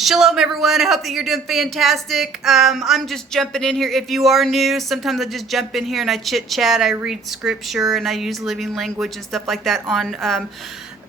Shalom everyone, I hope that you're doing fantastic. I'm just jumping in here. If you are new, sometimes I just jump in here and I chit chat, I read scripture, and I use living language and stuff like that on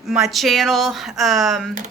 my channel.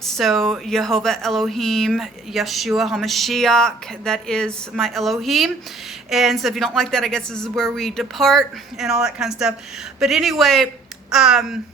So Jehovah Elohim, Yeshua HaMashiach, that is my Elohim. And so if you don't like that, I guess this is where we depart and all that kind of stuff. But anyway, I'm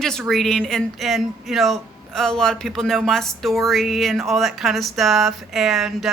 just reading, and you know, a lot of people know my story and all that kind of stuff, and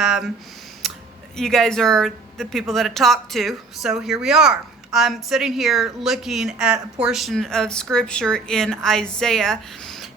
you guys are the people that I talk to, so here we are. I'm sitting here looking at a portion of scripture in Isaiah,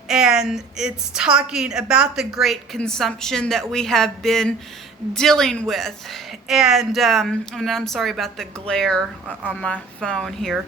and it's talking about the great consumption that we have been dealing with. And I'm sorry about the glare on my phone here.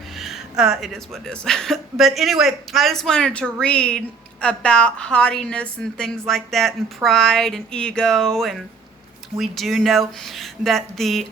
It is what it is. But anyway, I just wanted to read about haughtiness and things like that, and pride and ego. And we do know that the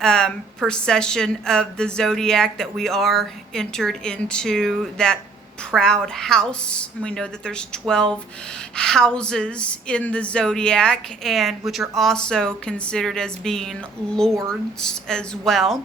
procession of the zodiac, that we are entered into that proud house. We know that there's 12 houses in the zodiac, and which are also considered as being lords as well.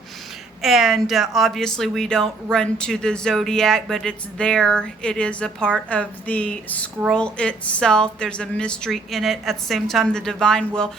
And obviously we don't run to the zodiac, but it's there. It is a part of the scroll itself. There's a mystery in it. At the same time, the divine will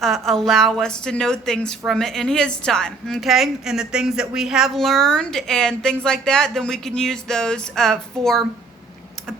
allow us to know things from it in his time, okay? And the things that we have learned and things like that, then we can use those for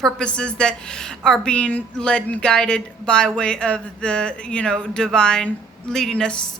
purposes that are being led and guided by way of the, you know, divine leading us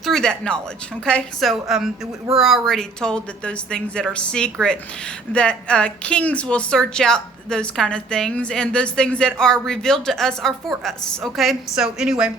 through that knowledge. Okay, so we're already told that those things that are secret, that kings will search out those kind of things, and those things that are revealed to us are for us. Okay, so anyway,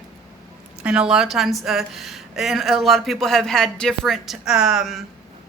and a lot of times and a lot of people have had different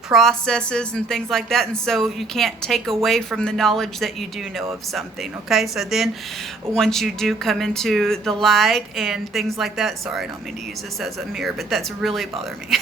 processes and things like that, and so you can't take away from the knowledge that you do know of something. Okay, so then once you do come into the light and things like that, sorry, I don't mean to use this as a mirror, but that's really bothering me.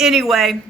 Anyway,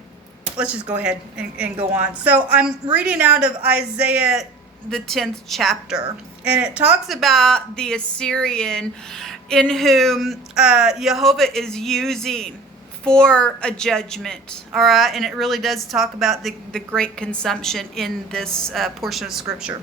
let's just go ahead and go on. So I'm reading out of Isaiah, the 10th chapter, and it talks about the Assyrian in whom Jehovah is using for a judgment. All right, and it really does talk about the great consumption in this portion of scripture.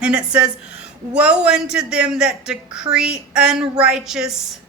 And it says, "Woe unto them that decree unrighteous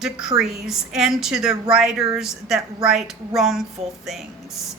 decrees, and to the writers that write wrongful things,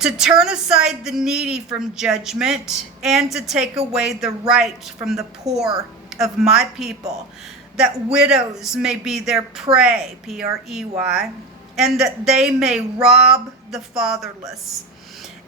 to turn aside the needy from judgment, and to take away the right from the poor of my people, that widows may be their prey," P-R-E-Y, "and that they may rob the fatherless.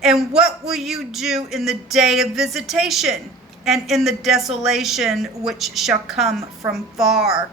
And what will you do in the day of visitation, and in the desolation which shall come from far?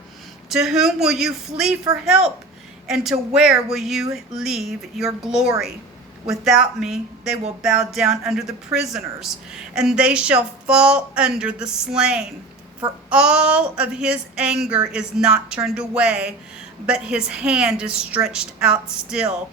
To whom will you flee for help, and to where will you leave your glory? Without me they will bow down under the prisoners, and they shall fall under the slain. For all of his anger is not turned away, but his hand is stretched out still.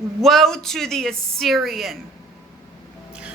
Woe to the Assyrian,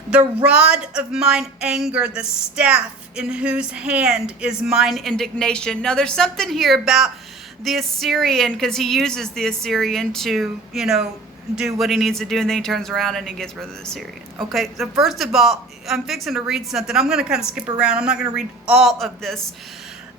the rod of mine anger, the staff in whose hand is mine indignation." Now there's something here about the Assyrian, because he uses the Assyrian to, you know, do what he needs to do, and then he turns around and he gets rid of the Assyrian. Okay, so first of all, I'm fixing to read something. I'm going to kind of skip around. I'm not going to read all of this,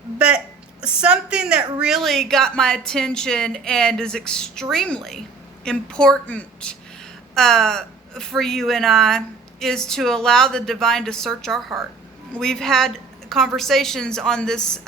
but something that really got my attention and is extremely important for you and I is to allow the divine to search our heart. We've had conversations on this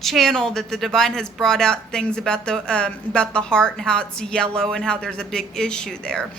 channel that the divine has brought out things about the heart, and how it's yellow, and how there's a big issue there.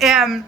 And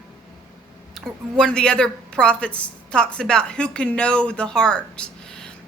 one of the other prophets talks about who can know the heart.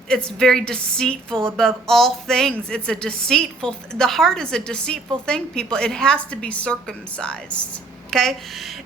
It's very deceitful above all things. It's a deceitful, the heart is a deceitful thing, people. It has to be circumcised. Okay?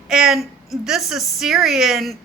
And this Assyrian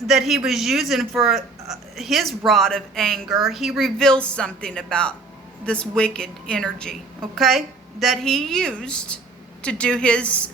that he was using for his rod of anger, he reveals something about this wicked energy, okay, that he used to do his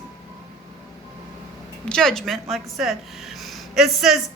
judgment. Like I said, it says,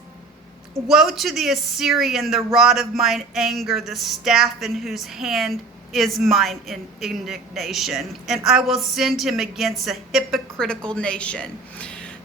Woe to the Assyrian, the rod of mine anger, the staff in whose hand is mine indignation. And I will send him against a hypocritical nation.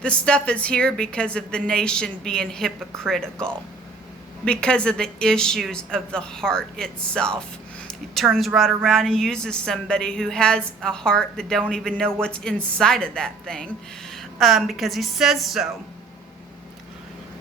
This stuff is here because of the nation being hypocritical, because of the issues of the heart itself. He turns right around and uses somebody who has a heart that don't even know what's inside of that thing, because he says so.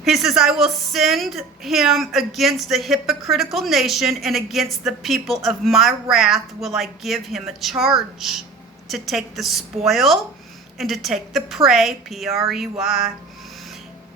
He says, I will send him against a hypocritical nation, and against the people of my wrath will I give him a charge, to take the spoil and to take the prey, P-R-E-Y,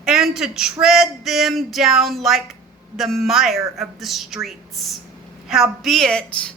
and to tread them down like the mire of the streets. Howbeit,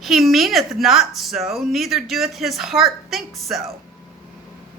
he meaneth not so, neither doeth his heart think so.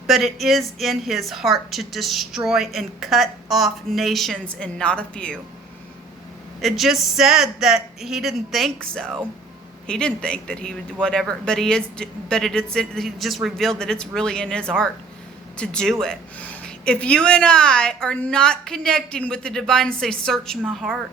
But it is in his heart to destroy and cut off nations, and not a few. It just said that he didn't think so. He didn't think that he would whatever, but he is. But he just revealed that it's really in his heart to do it. If you and I are not connecting with the divine and say, search my heart,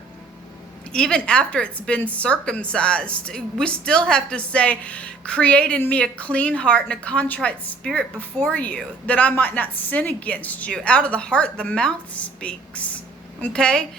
even after it's been circumcised, we still have to say, create in me a clean heart and a contrite spirit before you, that I might not sin against you. Out of the heart, the mouth speaks. Okay?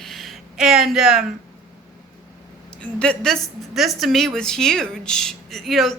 And this to me was huge. You know,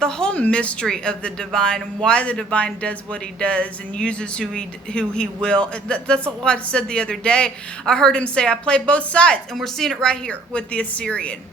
the whole mystery of the divine and why the divine does what he does and uses who he will. That's what I said the other day. I heard him say, I play both sides, and we're seeing it right here with the Assyrian.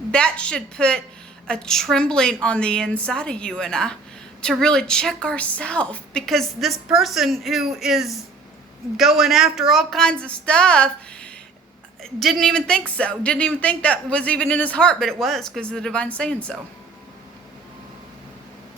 That should put a trembling on the inside of you and I to really check ourselves, because this person who is going after all kinds of stuff didn't even think so. Didn't even think that was even in his heart, but it was, because the divine's saying so.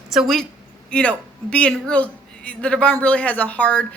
So we, you know, being real, the divine really has a hard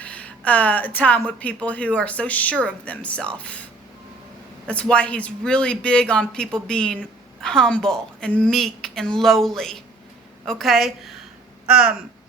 time with people who are so sure of themselves. That's why he's really big on people being humble and meek and lowly. Okay?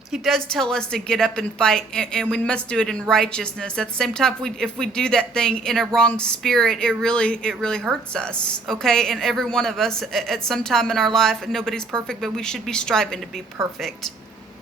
He does tell us to get up and fight, and we must do it in righteousness. At the same time, if we do that thing in a wrong spirit, it really hurts us. Okay? And every one of us at some time in our life, nobody's perfect, but we should be striving to be perfect.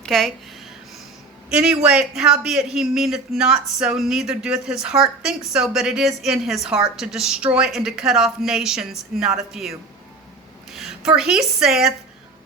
Okay? Anyway, howbeit he meaneth not so, neither doeth his heart think so, but it is in his heart to destroy and to cut off nations, not a few. For he saith,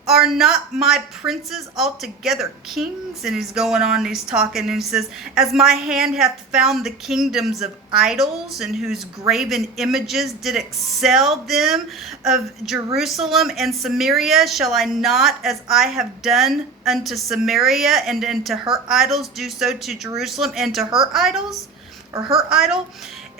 are not my princes altogether kings? And he's going on and he's talking and he says, as my hand hath found the kingdoms of idols, and whose graven images did excel them of Jerusalem and Samaria, shall I not, as I have done unto Samaria and unto her idols, do so to Jerusalem and to her idols, or her idol?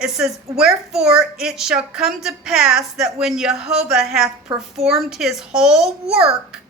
It says, wherefore it shall come to pass that when Jehovah hath performed his whole work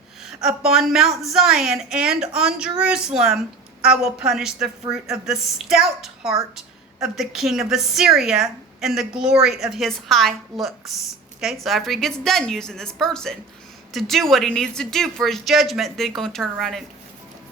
upon Mount Zion and on Jerusalem, I will punish the fruit of the stout heart of the king of Assyria and the glory of his high looks. Okay, so after he gets done using this person to do what he needs to do for his judgment, then he's going to turn around and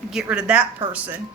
get rid of that person.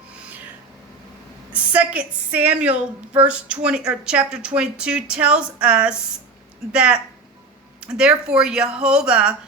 2 Samuel verse 20 or chapter 22 tells us that therefore Jehovah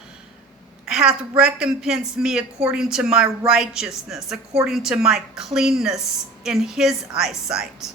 hath recompensed me according to my righteousness, according to my cleanness in his eyesight.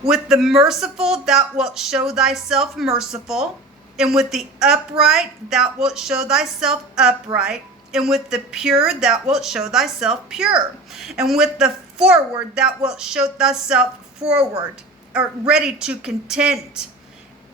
With the merciful thou wilt show thyself merciful, and with the upright thou wilt show thyself upright, and with the pure thou wilt show thyself pure, and with the forward thou wilt show thyself forward, or ready to content,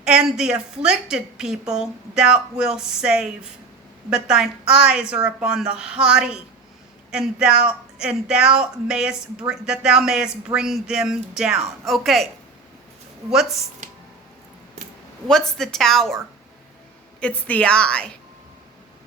and the afflicted people thou wilt save. But thine eyes are upon the haughty, and thou mayest bring them down. Okay, what's the tower? It's the eye.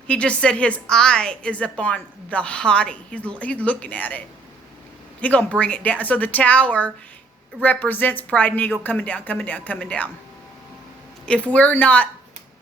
He just said his eye is upon the haughty. He's looking at it. He's going to bring it down. So the tower represents pride and ego coming down, coming down, coming down. If we're not,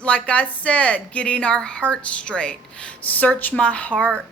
like I said, getting our heart straight, search my heart.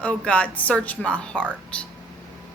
Oh God, search my heart.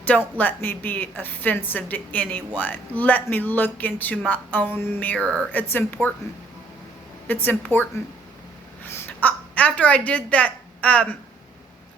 Don't let me be offensive to anyone. Let me look into my own mirror. It's important. It's important. After I did that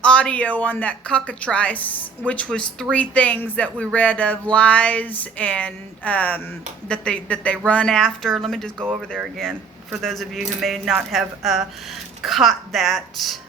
audio on that cockatrice, which was 3 things that we read of lies and that they run after. Let me just go over there again for those of you who may not have caught that.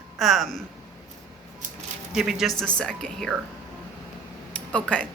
Give me just a second here. Okay.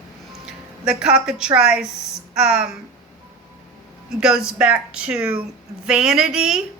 The cockatrice goes back to vanity,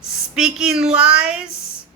speaking lies,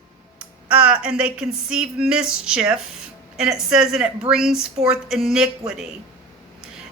and they conceive mischief, and it says, and it brings forth iniquity.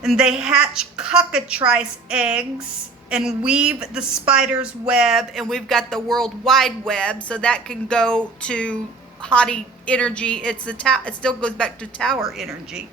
And they hatch cockatrice eggs and weave the spider's web, and we've got the World Wide Web, so that can go to haughty energy. It still goes back to tower energy.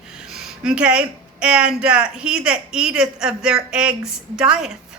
Okay? And he that eateth of their eggs dieth,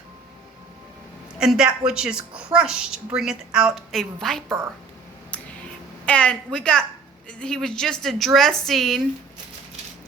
and that which is crushed bringeth out a viper. And he was just addressing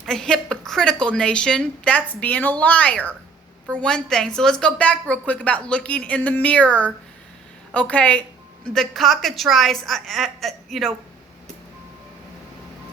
a hypocritical nation. That's being a liar, for one thing. So let's go back real quick about looking in the mirror. Okay, the cockatrice,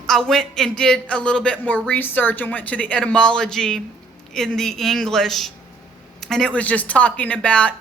I went and did a little bit more research and went to the etymology in the English, and it was just talking about,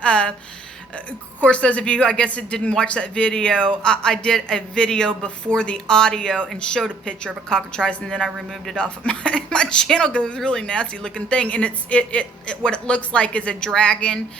of course, those of you who I guess didn't watch that video, I did a video before the audio and showed a picture of a cockatrice, and then I removed it off of my channel because it was a really nasty looking thing. And what it looks like is a dragon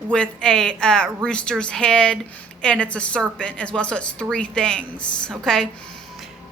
with a rooster's head, and it's a serpent as well. So it's 3 things, okay?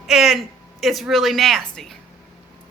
And it's really nasty.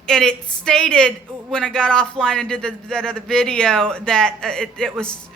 And it stated when I got offline and did that other video that it was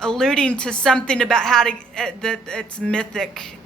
alluding to something about how that it's mythic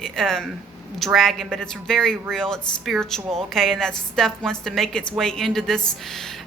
dragon, but it's very real. It's spiritual, okay? And that stuff wants to make its way into this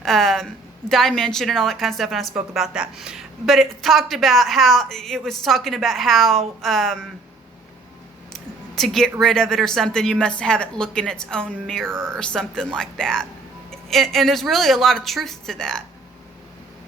dimension and all that kind of stuff. And I spoke about that. But it talked about how to get rid of it or something, you must have it look in its own mirror or something like that. And there's really a lot of truth to that.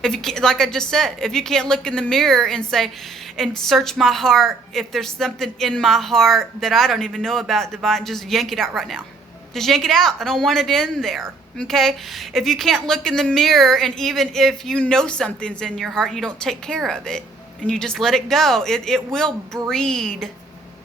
If you can't, like I just said, if you can't look in the mirror and say, and search my heart, if there's something in my heart that I don't even know about, divine, just yank it out right now. Just yank it out. I don't want it in there. Okay? If you can't look in the mirror, and even if you know something's in your heart, you don't take care of it and you just let it go, it will breed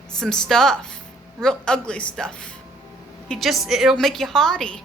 some stuff, real ugly stuff. It'll make you haughty.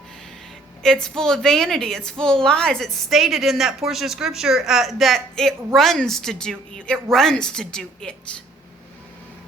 It's full of vanity. It's full of lies. It's stated in that portion of scripture that it runs to do evil. It runs to do it.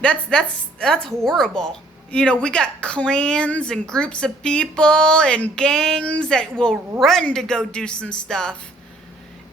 That's horrible. We got clans and groups of people and gangs that will run to go do some stuff.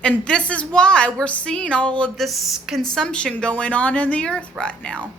And this is why we're seeing all of this consumption going on in the earth right now.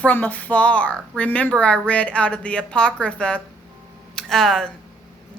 From afar. Remember, I read out of the Apocrypha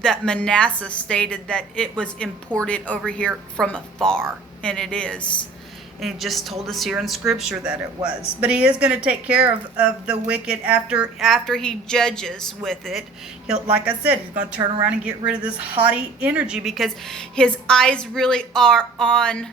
that Manasseh stated that it was imported over here from afar, and it is. And he just told us here in scripture that it was. But he is going to take care of the wicked after he judges with it. He'll, like I said, he's going to turn around and get rid of this haughty energy, because his eyes really are on.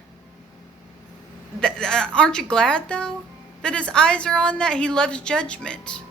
Aren't you glad though that his eyes are on that? He loves judgment.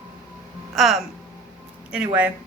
Anyway.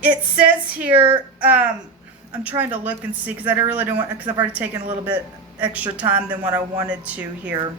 It says here, I'm trying to look and see, because I really don't want, because I've already taken a little bit extra time than what I wanted to here.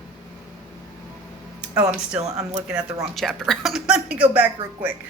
Oh, I'm looking at the wrong chapter. Let me go back real quick.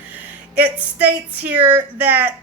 It states here that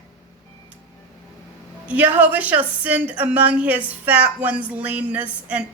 Jehovah shall send among his fat ones leanness, and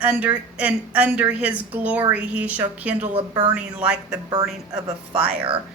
under his glory he shall kindle a burning like the burning of a fire.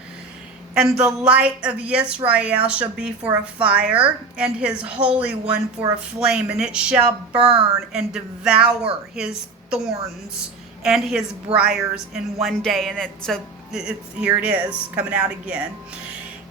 And the light of Yisrael shall be for a fire, and his Holy One for a flame, and it shall burn and devour his thorns and his briars in one day. And here it is, coming out again.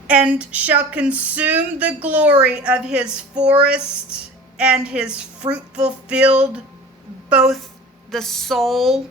And shall consume the glory of his forest and his fruitful field, both the soul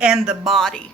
and the body.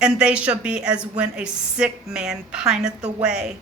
And they shall be as when a sick man pineth away.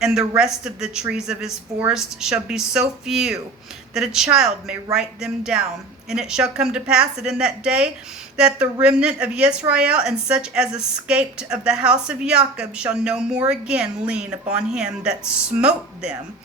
And the rest of the trees of his forest shall be so few that a child may write them down. And it shall come to pass that in that day that the remnant of Yisrael and such as escaped of the house of Jacob shall no more again lean upon him that smote them,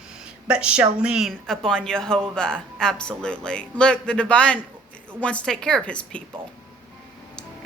but shall lean upon Jehovah. Absolutely. Look, the divine wants to take care of his people.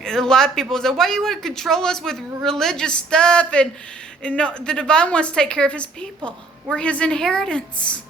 A lot of people say, why do you want to control us with religious stuff? And no, the divine wants to take care of his people. We're his inheritance.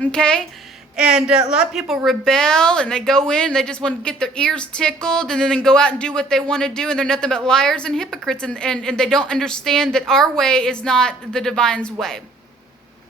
Okay? And a lot of people rebel, and they go in, they just want to get their ears tickled, and then they go out and do what they want to do, and they're nothing but liars and hypocrites, and they don't understand that our way is not the divine's way.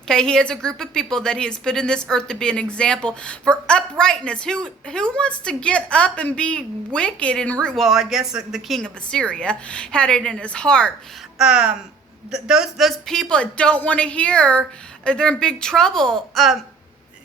Okay, he has a group of people that he has put in this earth to be an example for uprightness. Who wants to get up and be wicked and rude? Well, I guess the king of Assyria had it in his heart. Those people that don't want to hear, they're in big trouble.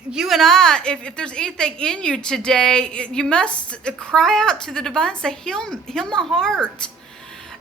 You and I, if there's anything in you today, you must cry out to the divine and say, heal my heart.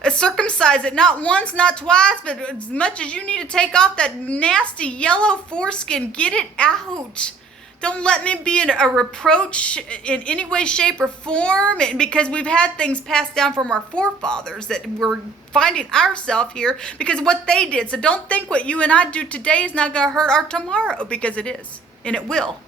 Circumcise it, not once, not twice, but as much as you need to take off that nasty yellow foreskin. Get it out. Don't let me be a reproach in any way, shape, or form, because we've had things passed down from our forefathers that we're finding ourselves here because of what they did. So don't think what you and I do today is not going to hurt our tomorrow, because it is, and it will.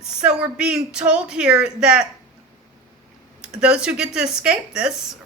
So we're being told here that those who get to escape this,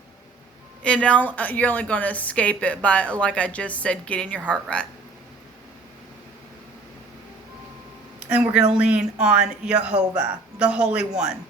you're only going to escape it by, like I just said, getting your heart right. And we're going to lean on Jehovah, the Holy One.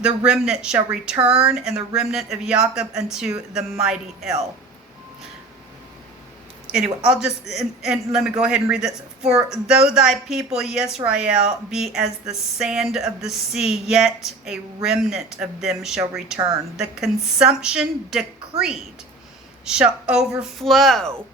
The remnant shall return, and the remnant of Jacob unto the mighty El. Anyway, I'll just, and let me go ahead and read this. For though thy people Yisrael be as the sand of the sea, yet a remnant of them shall return. The consumption decreed shall overflow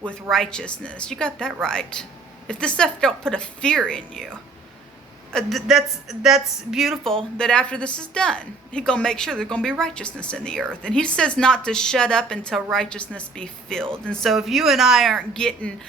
with righteousness. You got that right. If this stuff don't put a fear in you, that's beautiful, that after this is done, he's going to make sure there's going to be righteousness in the earth. And he says not to shut up until righteousness be filled. And so if you and I aren't getting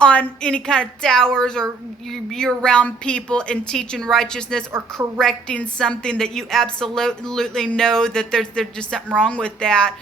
on any kind of towers, or you're around people and teaching righteousness or correcting something that you absolutely know that there's just something wrong with that,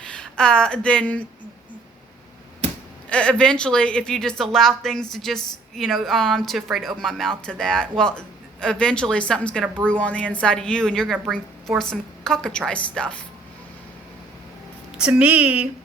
then eventually, if you just allow things to just, oh, I'm too afraid to open my mouth to that. Well, eventually something's going to brew on the inside of you, and you're going to bring forth some cockatrice stuff. To me,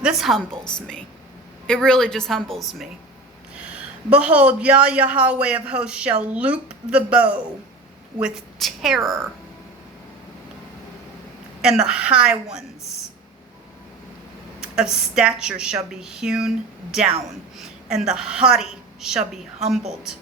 this humbles me. It really just humbles me. Behold, Yahweh of hosts shall loop the bow with terror, and the high ones of stature shall be hewn down, and the haughty shall be humbled,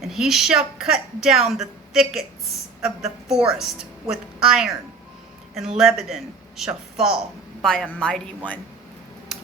and he shall cut down the thickets of the forest with iron, and Lebanon shall fall by a mighty one.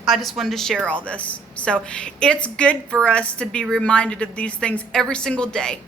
I just wanted to share all this. So it's good for us to be reminded of these things every single day,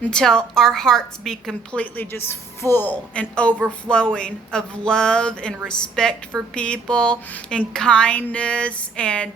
until our hearts be completely just full and overflowing of love and respect for people and kindness, and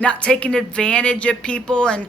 not taking advantage of people, and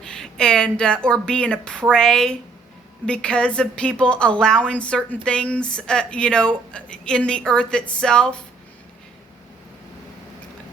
or being a prey because of people allowing certain things in the earth itself.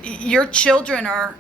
Your children are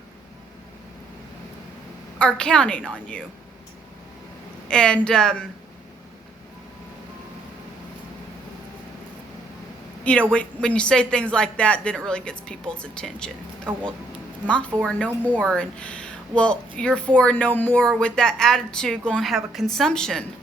counting on you. And when you say things like that, then it really gets people's attention. Oh, well, my for no more. And, well, you're for no more with that attitude going to have a consumption.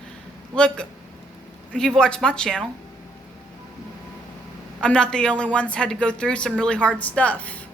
Look, you've watched my channel. I'm not the only one that's had to go through some really hard stuff.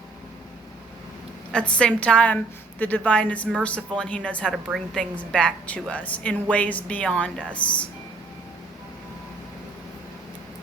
At the same time, the divine is merciful, and he knows how to bring things back to us in ways beyond us.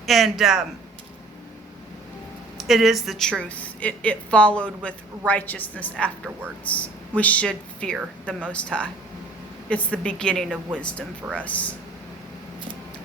And it is the truth. It followed with righteousness afterwards. We should fear the Most High. It's the beginning of wisdom for us.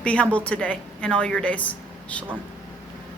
Be humble today and all your days. Shalom.